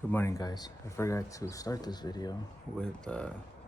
Good morning, guys. I forgot to start this video with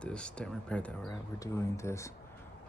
this dent repair that we're at. We're doing this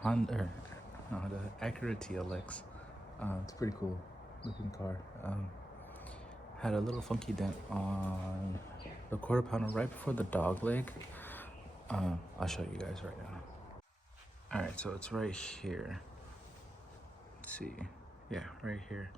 the Acura TLX. It's a pretty cool looking car. Had a little funky dent on the quarter panel right before the dog leg. I'll show you guys right now. All right, so it's right here. Let's see. Yeah, right here.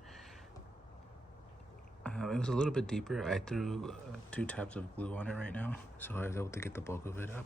It was a little bit deeper. I threw 2 tabs of glue on it right now, so I was able to get the bulk of it up.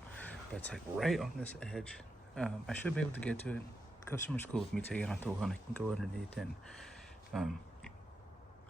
But it's like right on this edge. I should be able to get to it. The customer's cool with me taking it off the wall, and I can go underneath and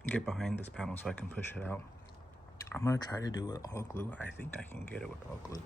get behind this panel so I can push it out. I'm gonna try to do it all glue. I think I can get it with all glue.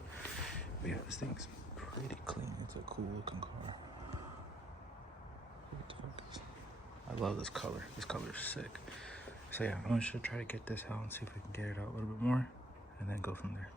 But yeah, this thing's pretty clean. It's a cool looking car. I love this color. This color is sick. So yeah, I'm gonna try to get this out and see if we can get it out a little bit more and then go from there.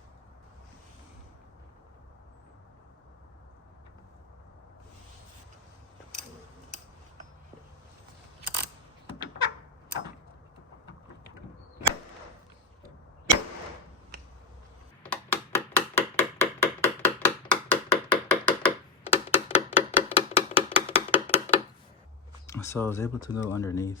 So I was able to go underneath.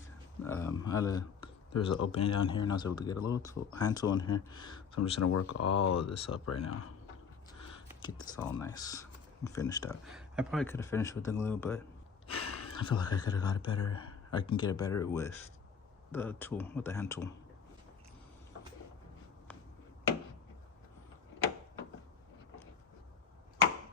There's an opening down here, and I was able to get a little hand tool in here. So I'm just gonna work all of this up right now. Get this all nice and finished out. I probably could have finished with the glue, but I feel like I could have got it better. I can get it better with the tool, with the hand tool.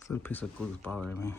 This little piece of glue is bothering me.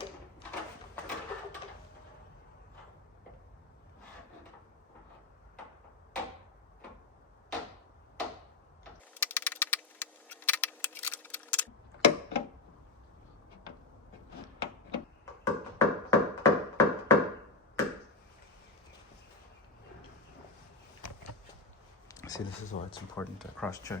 See, this is why it's important to cross-check,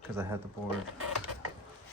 because I had the board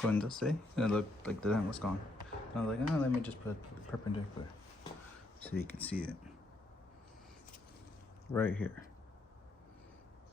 going this way, and it looked like the dent was gone. And I was like, oh, let me just put perpendicular so you can see it. Right here.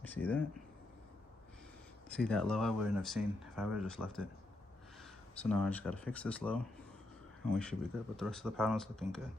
You see that? See that low I wouldn't have seen if I would have just left it. So now I just gotta fix this low, and we should be good, but the rest of the panel's looking good.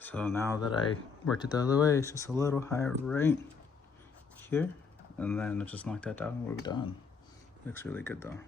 So now that I worked it the other way, it's just a little higher right here. And then I just knock that down and we're done. Looks really good though.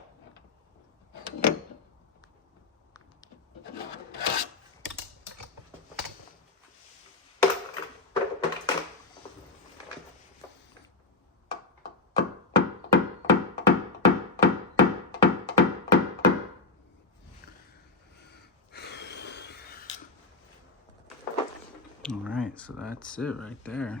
All right, so that's it right there.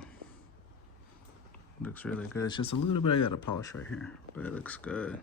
Looks really good. It's just a little bit I gotta polish right here, but it looks good.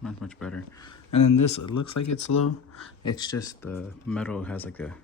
Much better. And then this, it looks like it's low. It's just the metal has like a,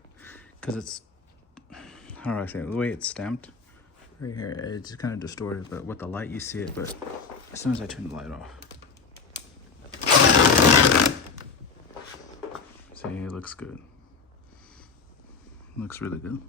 cause it's, how do I say it? The way it's stamped right here, it's kind of distorted, but with the light you see it, but as soon as I turn the light off. See, it looks good. Looks really good.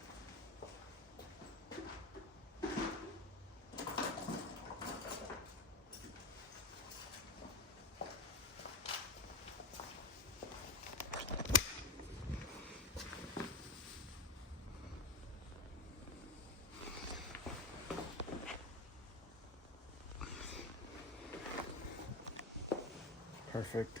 Perfect.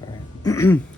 All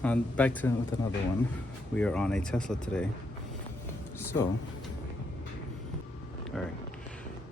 right, back to with another one. We are on a Tesla today. So, all right.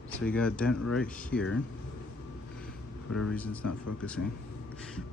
So you got a dent right here. For whatever reason, it's not focusing.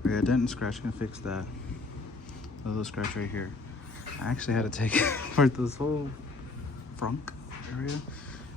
We got a dent and scratch. Gonna fix that. A little scratch right here. I actually had to take apart this whole front area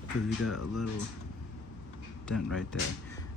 because we got a little dent right there.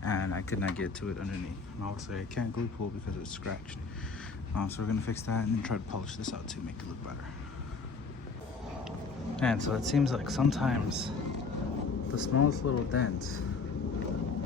And I could not get to it underneath. And obviously I can't glue pull because it's scratched. So we're gonna fix that and then try to polish this out to make it look better. And so it seems like sometimes the smallest little dents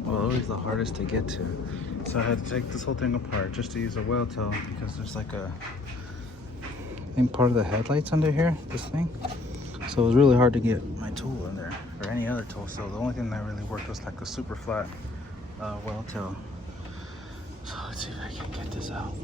are always the hardest to get to. So I had to take this whole thing apart just to use a whale tail because there's like a, I think part of the headlights under here, this thing. So it was really hard to get my tool in there or any other tool. So the only thing that really worked was like the super flat whale tail. So let's see if I can get this out.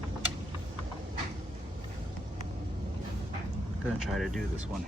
I'm gonna try to do this one.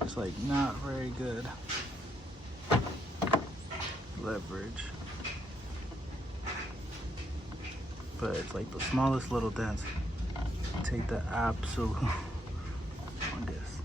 It's like not very good leverage, but it's like the smallest little dents take the absolute longest.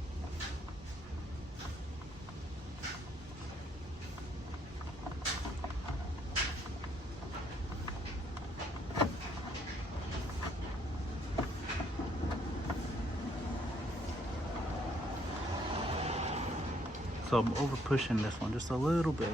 So I'm over pushing this one just a little bit.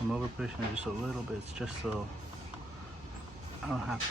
I'm over pushing it just a little bit, just so I don't have to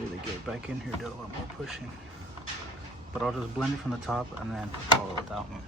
really get back in here, do a lot more pushing. But I'll just blend it from the top and then follow with that one.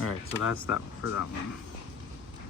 Alright, so that's that for that one.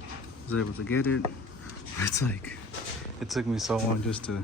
I was able to get it. It's like, it took me so long just to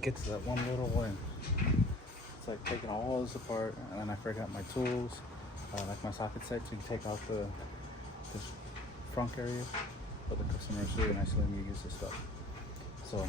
get to that one little one. It's like taking all this apart, and then I forgot my tools, like my socket set to take out the front area, but the customer is really nice letting me use this stuff. So,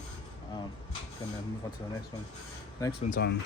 gonna move on to the next one. The next one's on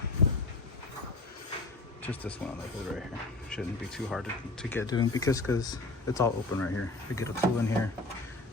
just this one on the hood right here. Shouldn't be too hard to get doing because it's all open right here. I get a tool in here,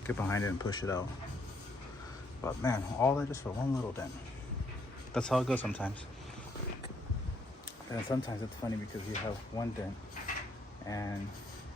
get behind it and push it out. But man, all that just for one little dent. That's how it goes sometimes. And sometimes it's funny because you have one dent and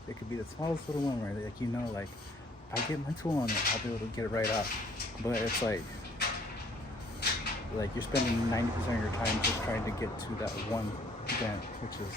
it could be the smallest little one, right? Like, you know, like, I get my tool on it, I'll be able to get it right off. But it's like you're spending 90% of your time just trying to get to that one dent, which is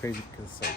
crazy because it's like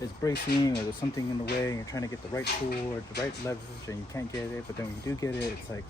it's bracing or there's something in the way and you're trying to get the right tool or the right leverage and you can't get it. But then when you do get it, it's like,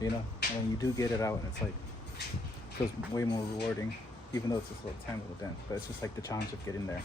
you know, and when you do get it out, and it's like, it feels way more rewarding, even though it's just a little tiny little dent. But it's just like the challenge of getting there.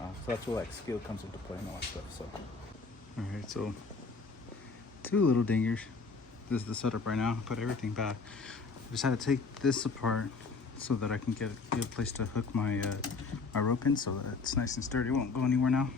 So that's where like skill comes into play and all that stuff. So, all right, so 2 little dingers. This is the setup right now. Put everything back. I just had to take this apart so that I can get a good place to hook my my rope in, so that it's nice and sturdy. It won't go anywhere now.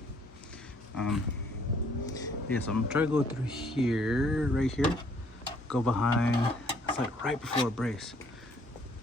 Yeah, so I'm gonna try to go through here, right here. Go behind. It's like right before a brace.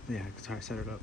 Yeah, that's how I set it up.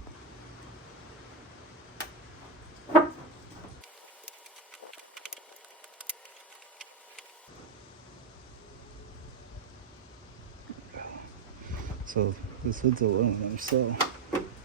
So this hood's aluminum, so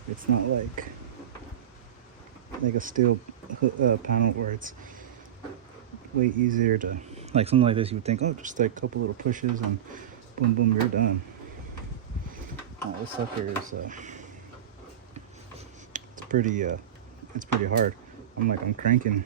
it's not like a steel panel where it's way easier to, like something like this you would think, oh, just like a couple little pushes and boom boom, you're done. This sucker is it's pretty hard. I'm cranking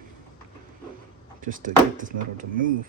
just to get this metal to move.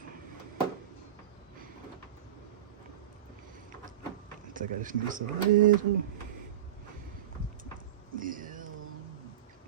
It's like I just need just a little.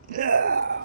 Yeah.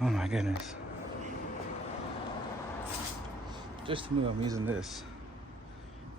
Oh my goodness. Just to move, I'm using this.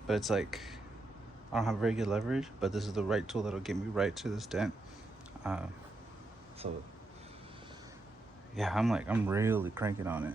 But it's like, I don't have very good leverage, but this is the right tool that'll get me right to this dent. So yeah, I'm really cranking on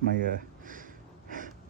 it.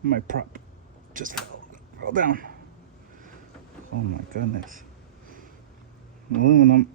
My prop just fell down. Oh my goodness. Aluminum,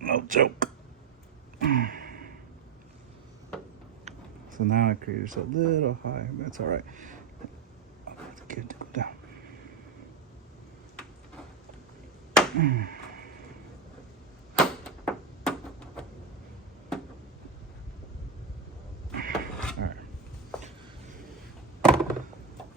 no joke. So now I created this a little high, but it's all right. Oh, it's good to go down.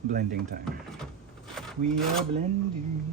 Blending time. We are blending.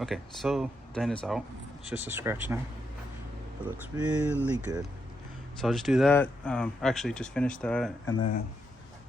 Okay, so dent is out. It's just a scratch now. It looks really good. So I'll just do that. Actually, just finished that, and then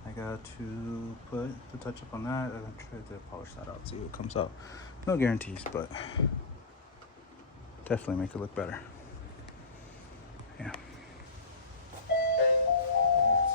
I got to put the touch up on that and then try to polish that out, see what comes out. No guarantees, but definitely make it look better. Yeah.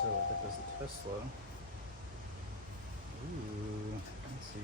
So I think that's a Tesla. Ooh, let's see.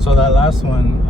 So that last one,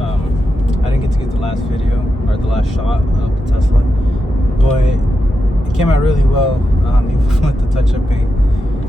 I didn't get to get the last video or the last shot of the Tesla, but it came out really well, even with the touch-up paint.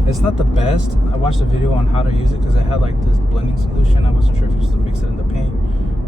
It's not the best. I watched a video on how to use it because it had like this blending solution. I wasn't sure if you were supposed to mix it in the paint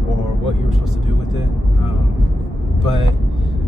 or what you were supposed to do with it. But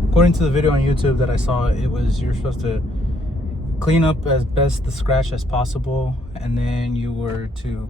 according to the video on YouTube that I saw, it was you're supposed to clean up as best the scratch as possible, and then you were to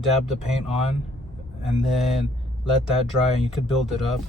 dab the paint on and then let that dry, and you could build it up.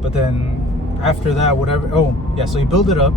But then after that, whatever, so you build it up,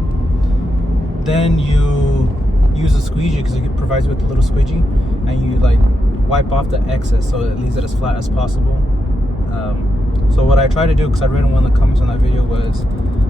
then you use a squeegee because it provides you with a little squeegee, and you like wipe off the excess so it leaves it as flat as possible. So what I tried to do, because I read in one of the comments on that video, was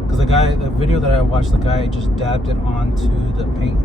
because the video that I watched, the guy just dabbed it onto the paint,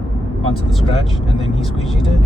onto the scratch, and then he squeegeed it.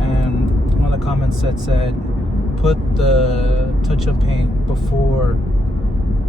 And one of the comments said put the touch-up paint before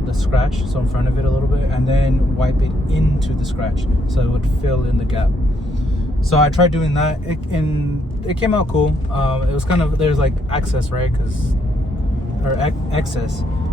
the scratch, so in front of it a little bit, and then wipe it into the scratch so it would fill in the gap. So I tried doing that, and it came out cool. It was kind of, there's like excess, right?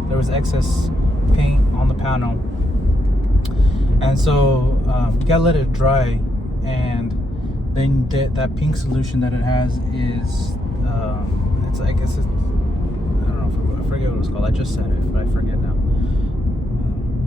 There was excess paint on the panel, and so you gotta let it dry. And then that pink solution that it has is it's like, I don't know, I forget what it was called. I just said it, but I forget now.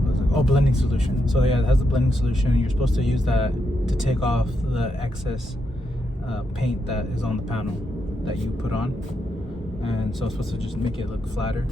What was it Oh, blending solution. So yeah, it has a blending solution. You're supposed to use that to take off the excess paint that is on the panel that you put on, and so it's supposed to just make it look flatter.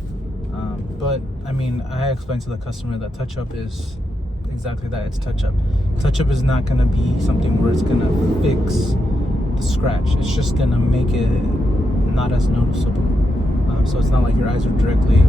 But I mean, I explained to the customer that touch-up is exactly that. It's touch-up. Touch-up is not going to be something where it's going to fix the scratch. It's just going to make it not as noticeable. So it's not like your eyes are directly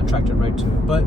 attracted right to it. But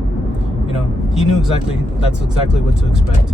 you know, he knew that's exactly what to expect.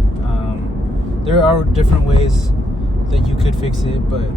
There are different ways that you could fix it, but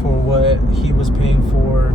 for what he was paying for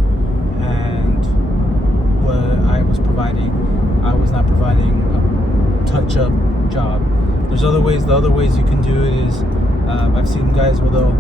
and what I was providing, I was not providing a touch-up job. There's other ways. The other ways you can do it is, I've seen guys where they'll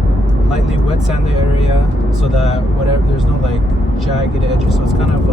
lightly wet sand the area so that there's no like jagged edges, so it's kind of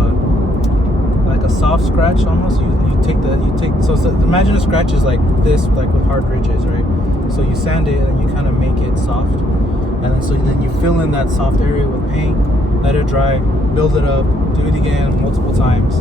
like a soft scratch almost. So imagine a scratch is like this, like with hard ridges, right? So you sand it and you kind of make it soft, and then you fill in that soft area with paint, let it dry, build it up, do it again multiple times,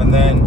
and then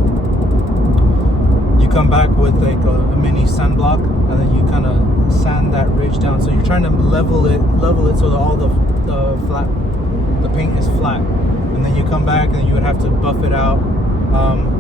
you come back with like a mini sand block, and then you kind of sand that ridge down. So you're trying to level it so that all the paint is flat, and then you come back and you would have to buff it out,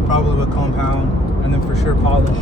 probably with compound, and then for sure polish,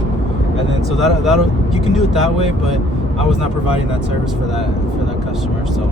and then so that'll you can do it that way. But I was not providing that service for that customer. So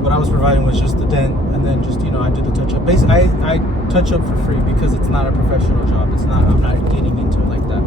what I was providing was just the dent, and then just, you know, I do the touch up. Basically, I touch up for free because it's not a professional job. It's not. I'm not getting into it like that.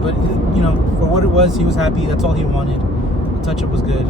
But you know, for what it was, he was happy. That's all he wanted. The touch up was good.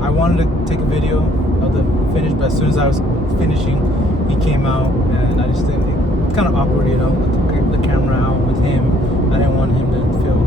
I wanted to take a video of the finish, but as soon as I was finishing, he came out, and I just didn't. It's kind of awkward, you know, with the camera out with him. I didn't want him to feel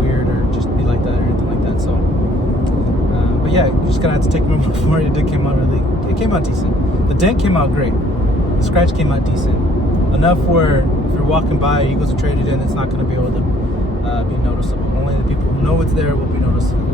weird or just be like that or anything like that. So, but yeah, you're just gonna have to take my word for it. It came out decent. The dent came out great. The scratch came out decent. Enough where if you're walking by, you go to trade it in, it's not gonna be able to be noticeable. Only the people who know it's there will be noticeable.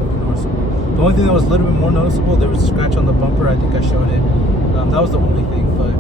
The only thing that was a little bit more noticeable, there was a scratch on the bumper. I think I showed it. That was the only thing, but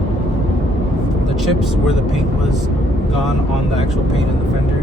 the chips where the paint was gone on the actual paint in the fender,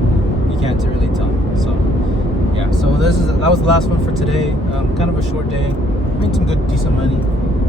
you can't really tell. So yeah, so that was the last one for today. Kind of a short day. Made some good, decent money.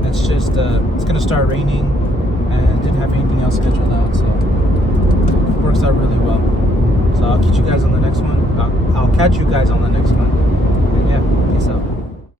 It's just it's gonna start raining, and didn't have anything else scheduled out, so it works out really well. So I'll catch you guys on the next one.